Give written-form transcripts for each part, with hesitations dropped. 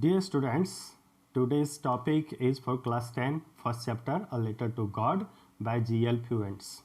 Dear students, today's topic is for class 10, first chapter, A Letter to God by G.L. Fuentes.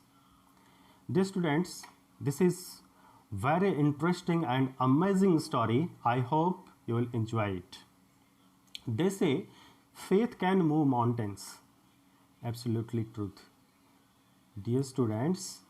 Dear students, this is very interesting and amazing story. I hope you will enjoy it. They say faith can move mountains. Absolutely truth. Dear students,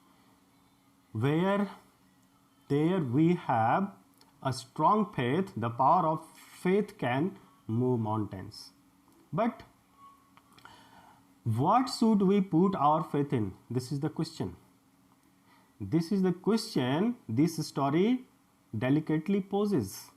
where there we have a strong faith, the power of faith can move mountains. But what should we put our faith in? This is the question. This is the question this story delicately poses.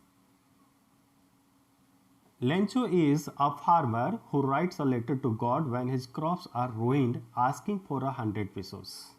Lencho is a farmer who writes a letter to God when his crops are ruined, asking for 100 pesos.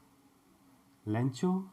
Lencho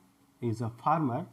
is a farmer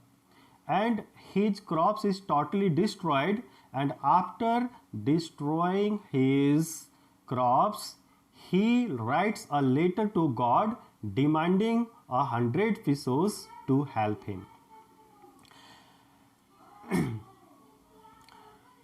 and his crops is totally destroyed, and after destroying his crops he writes a letter to God demanding 100 pesos to help him.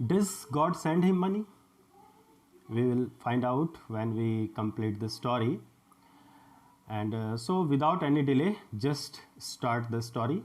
Does God send him money? We will find out when we complete the story. And so without any delay, just start the story.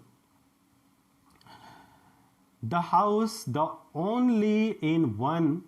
The house only one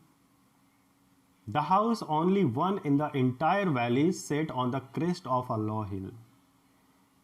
in the entire valley, set on the crest of a low hill.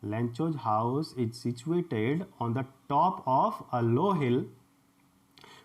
Lencho's house is situated on the top of a low hill.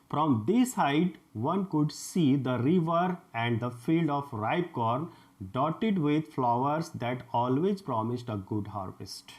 From this height one could see the river and the field of ripe corn dotted with flowers that always promised a good harvest.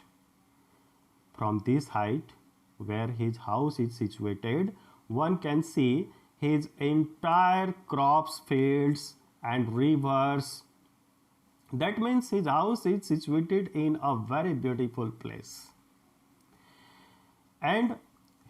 From this height, where his house is situated, one can see his entire crops, fields and rivers. That means his house is situated in a very beautiful place. And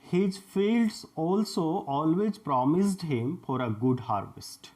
his fields also always promised him for a good harvest.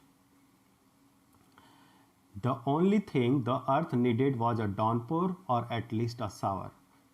The only thing the earth needed was a downpour, or at least a shower.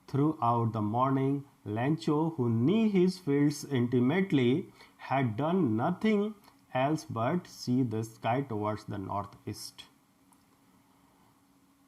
Throughout the morning, Lencho, who knew his fields intimately, had done nothing else but see the sky towards the northeast,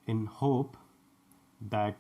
in hope that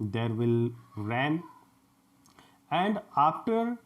there will rain, and after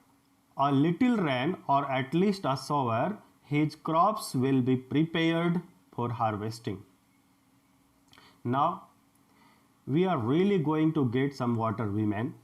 a little rain, or at least a shower, his crops will be prepared for harvesting. Now we are really going to get some water, women.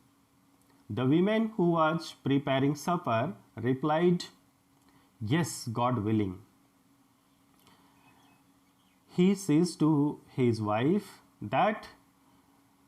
The woman who was preparing supper replied, "Yes, God willing." He says to his wife that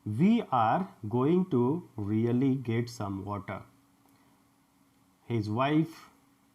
we are going to really get some water. His wife,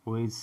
who is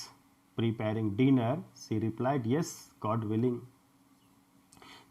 preparing dinner, she replied, "Yes, God willing."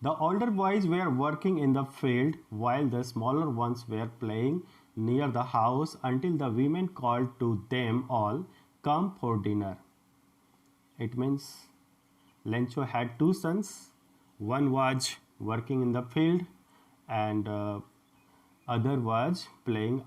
The older boys were working in the field while the smaller ones were playing near the house until the women called to them all, "Come for dinner." It means Lencho had two sons. One was working in the field and other was playing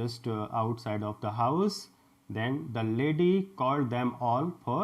just outside of the house. Then the lady called them all for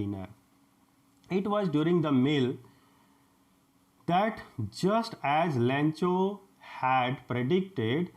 dinner. It was during the meal that, just as Lencho had predicted,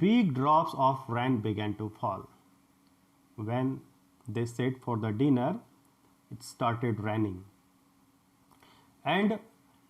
big drops of rain began to fall. When they sat for the dinner, it started raining, and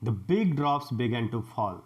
the big drops began to fall.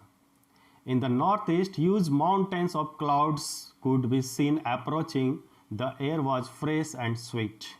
In the northeast, huge mountains of clouds could be seen approaching. The air was fresh and sweet.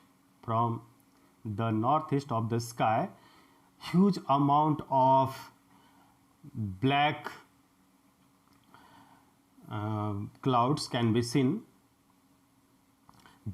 From the northeast of the sky, huge amount of black clouds can be seen.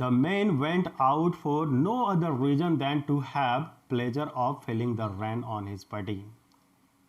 The man went out for no other reason than to have pleasure of feeling the rain on his body.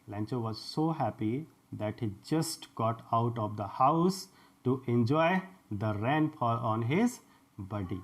Lencho was so happy that he just got out of the house to enjoy the rainfall on his body.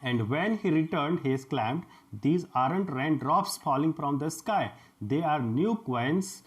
And when he returned, he exclaimed, "These aren't raindrops falling from the sky. They are new coins.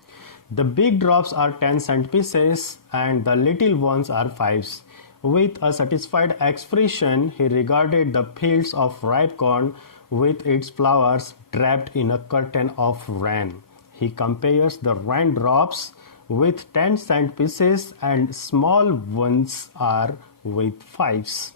The big drops are 10-cent pieces and the little ones are 5s. With a satisfied expression, he regarded the fields of ripe corn with its flowers draped in a curtain of rain. He compares the raindrops with 10-cent pieces and small ones are with fives.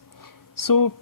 So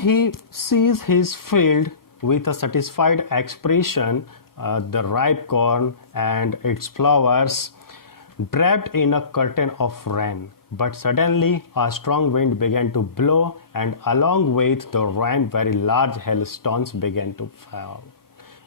he sees his field with a satisfied expression, the ripe corn and its flowers draped in a curtain of rain. But suddenly a strong wind began to blow, and along with the rain, very large hailstones began to fall.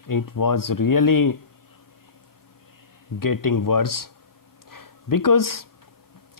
It was really getting worse because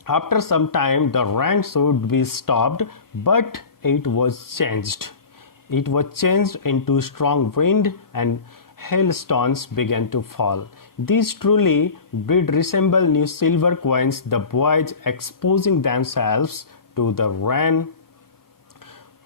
after some time the rain should be stopped, but it was changed. It was changed into strong wind and hailstones began to fall. These truly did resemble new silver coins, the boys exposing themselves to the rain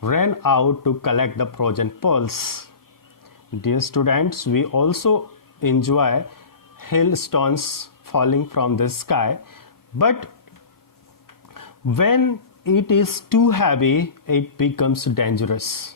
ran out to collect the frozen pearls. Dear students, we also enjoy hailstones falling from the sky, but when it is too heavy, it becomes dangerous.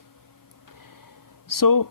So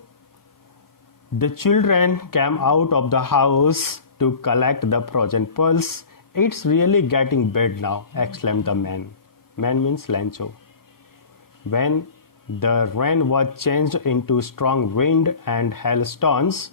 the children came out of the house to collect the frozen pearls. It's really getting bad now, exclaimed the man. Man means Lencho. When the rain was changed into strong wind and hailstones,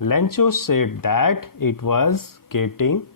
Lencho said that it was getting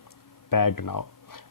bad now.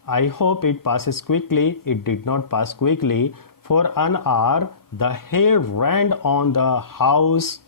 I hope it passes quickly. It did not pass quickly. For an hour, the hail rained on the house,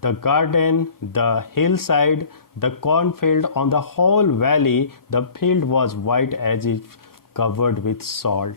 the garden, the hillside, the cornfield, on the whole valley. The field was white as if covered with salt.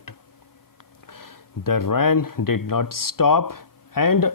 The rain did not stop and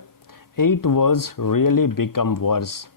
it was really become worse.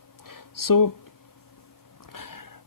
So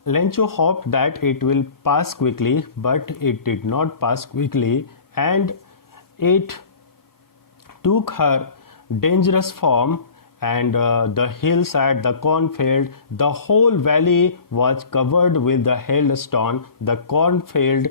Lencho hoped that it will pass quickly, but it did not pass quickly, and it took her dangerous form, and the hillside, the cornfield, the whole valley was covered with the hailstone. The cornfield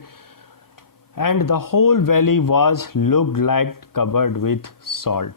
and the whole valley was looked like covered with salt.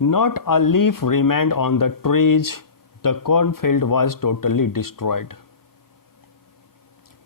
Not a leaf remained on the trees. The cornfield was totally destroyed.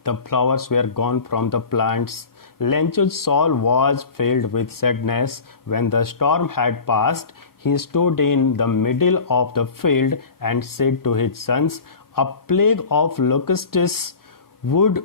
The flowers were gone from the plants. Lencho's soul was filled with sadness. When the storm had passed, he stood in the middle of the field and said to his sons, "A plague of locusts would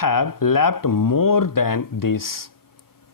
have left more than this.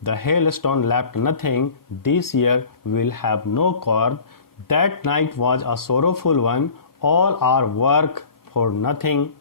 The hailstone left nothing. This year we'll have no corn." That night was a sorrowful one. All our work for nothing.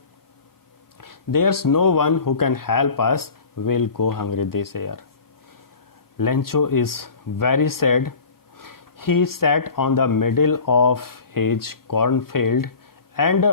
There's no one who can help us. We'll go hungry this year. Lencho is very sad. He sat on the middle of his cornfield and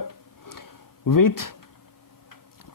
with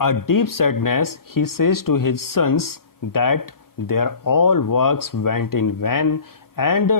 a deep sadness he says to his sons that their all works went in vain, and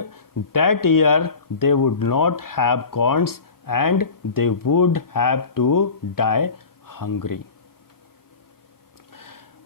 that year they would not have corns and they would have to die hungry.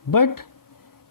But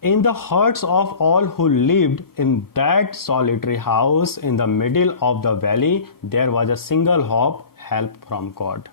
in the hearts of all who lived in that solitary house in the middle of the valley, there was a single hope: help from God.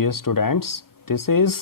Dear students, this is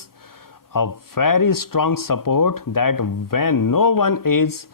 a very strong support that when no one is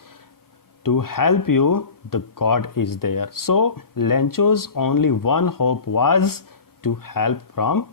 to help you, the God is there. So Lencho's only one hope was to help from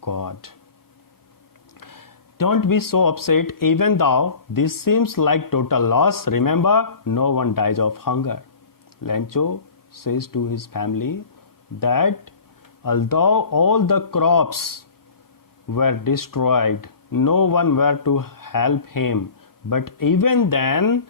God. Don't be so upset, even though this seems like total loss. Remember, no one dies of hunger. Lencho says to his family that although all the crops were destroyed, no one were to help him. But even then,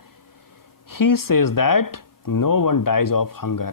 he says that no one dies of hunger.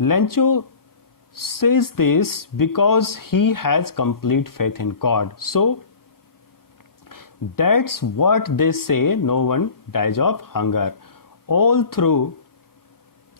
Lencho says this because he has complete faith in God. So that's what they say, no one dies of hunger. All through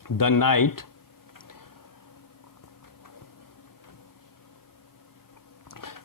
the night,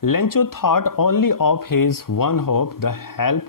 Lencho thought only of his one hope, the help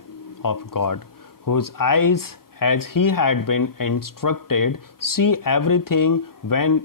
of God. whose eyes, as he had been instructed, see everything when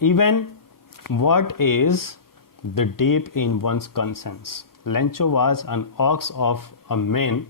even what is the deep in one's conscience. Lencho was an ox of a man,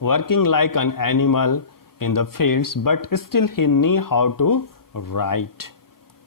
working like an animal in the fields, but still he knew how to write.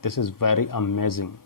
This is very amazing.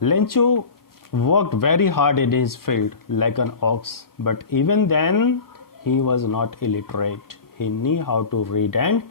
Lencho worked very hard in his field like an ox, but even then he was not illiterate. He knew how to read and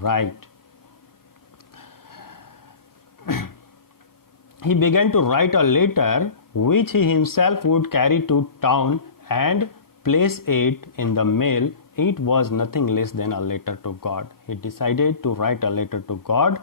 write. He began to write a letter which he himself would carry to town and place it in the mail. It was nothing less than a letter to God. He decided to write a letter to God.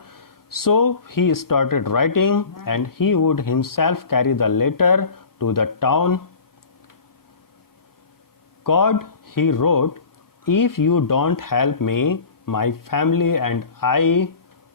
So he started writing, and he would himself carry the letter to the town. God, he wrote, if you don't help me, my family and I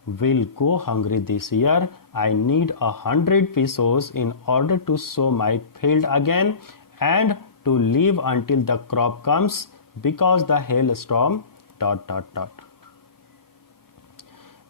will go hungry this year. I need 100 pesos in order to sow my field again and to live until the crop comes, because the hailstorm ...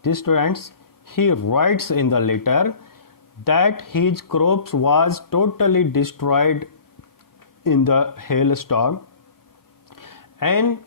Dear students, he writes in the letter that his crops was totally destroyed in the hailstorm, and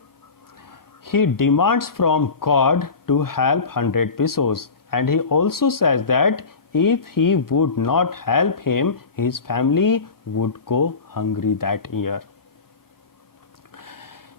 he demands from God to help 100 pesos, and he also says that if he would not help him, his family would go hungry that year.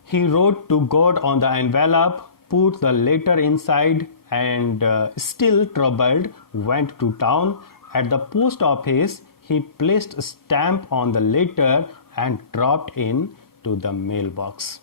He wrote to God on the envelope, put the letter inside, and still troubled, went to town. At the post office, he placed a stamp on the letter and dropped in to the mailbox.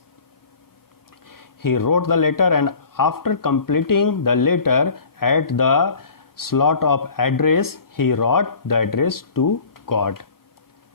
He wrote the letter, and after completing the letter at the slot of address, he wrote the address to God.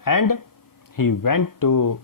And he went to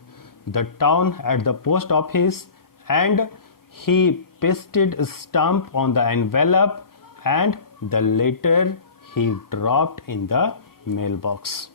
the town at the post office, and he pasted a stamp on the envelope, and the letter he dropped in the mailbox.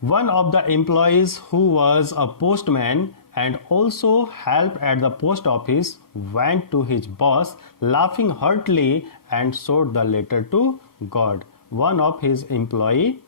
One of the employees, who was a postman and also helped at the post office, went to his boss laughing heartily and showed the letter to God. One of his employee,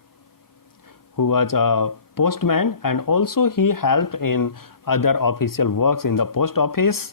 who was a postman and also he helped in other official works in the post office,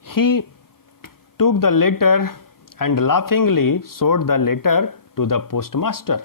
he took the letter and laughingly showed the letter to the postmaster.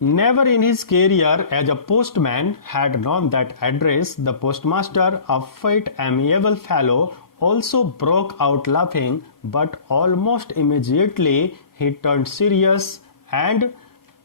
Never in his career as a postman had known that address. The postmaster, a fat, amiable fellow, also broke out laughing, but almost immediately he turned serious and,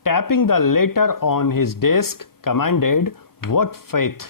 tapping the letter on his desk, commanded, "What faith!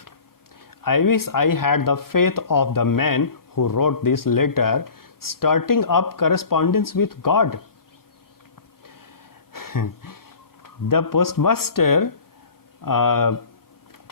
I wish I had the faith of the man who wrote this letter, starting up correspondence with God." The postmaster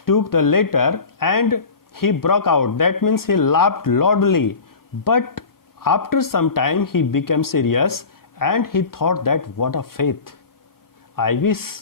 took the letter and he broke out. That means he laughed loudly. But after some time he became serious and he thought that what a faith. I wish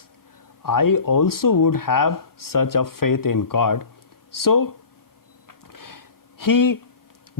I also would have such a faith in God. So he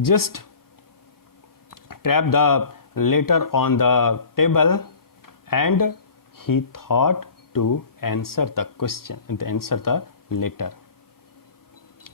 just tapped the letter on the table and he thought to answer the question and answer the letter.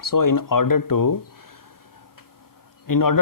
So in order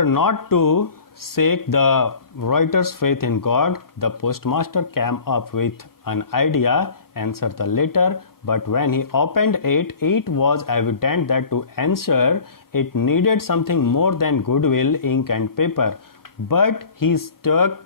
not to shake the writer's faith in God, the postmaster came up with an idea, answer the letter, but when he opened it, it was evident that to answer it needed something more than goodwill, ink and paper. But he stuck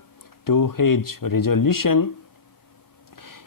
to his resolution.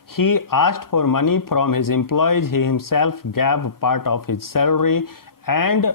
He asked for money from his employees. He himself gave part of his salary, and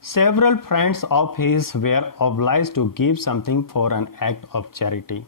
several friends of his were obliged to give something for an act of charity.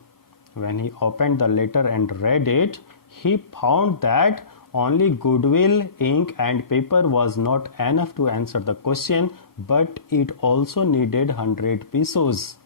When he opened the letter and read it, he found that only goodwill, ink and paper was not enough to answer the question, but it also needed 100 pesos.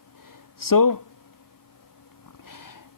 So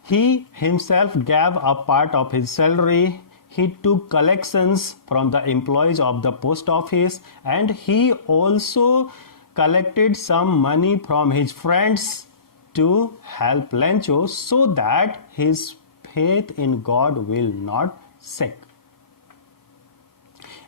he himself gave a part of his salary. he took collections from the employees of the post office, and he also collected some money from his friends to help Lencho so that his faith in God will not shake.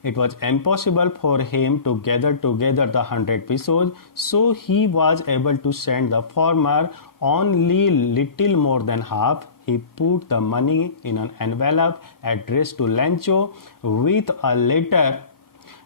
It was impossible for him to gather together the 100 pesos, so he was able to send the farmer only little more than half. He put the money in an envelope addressed to Lencho with a letter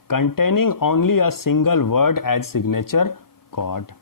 containing only a single word as signature, God.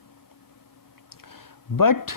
But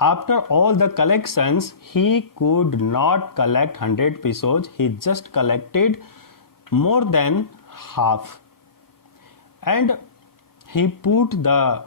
after all the collections, he could not collect 100 pesos. He just collected more than half. And he put the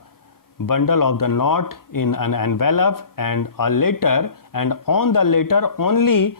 bundle of the note in an envelope and a letter, and on the letter only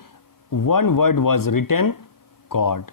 one word was written, God.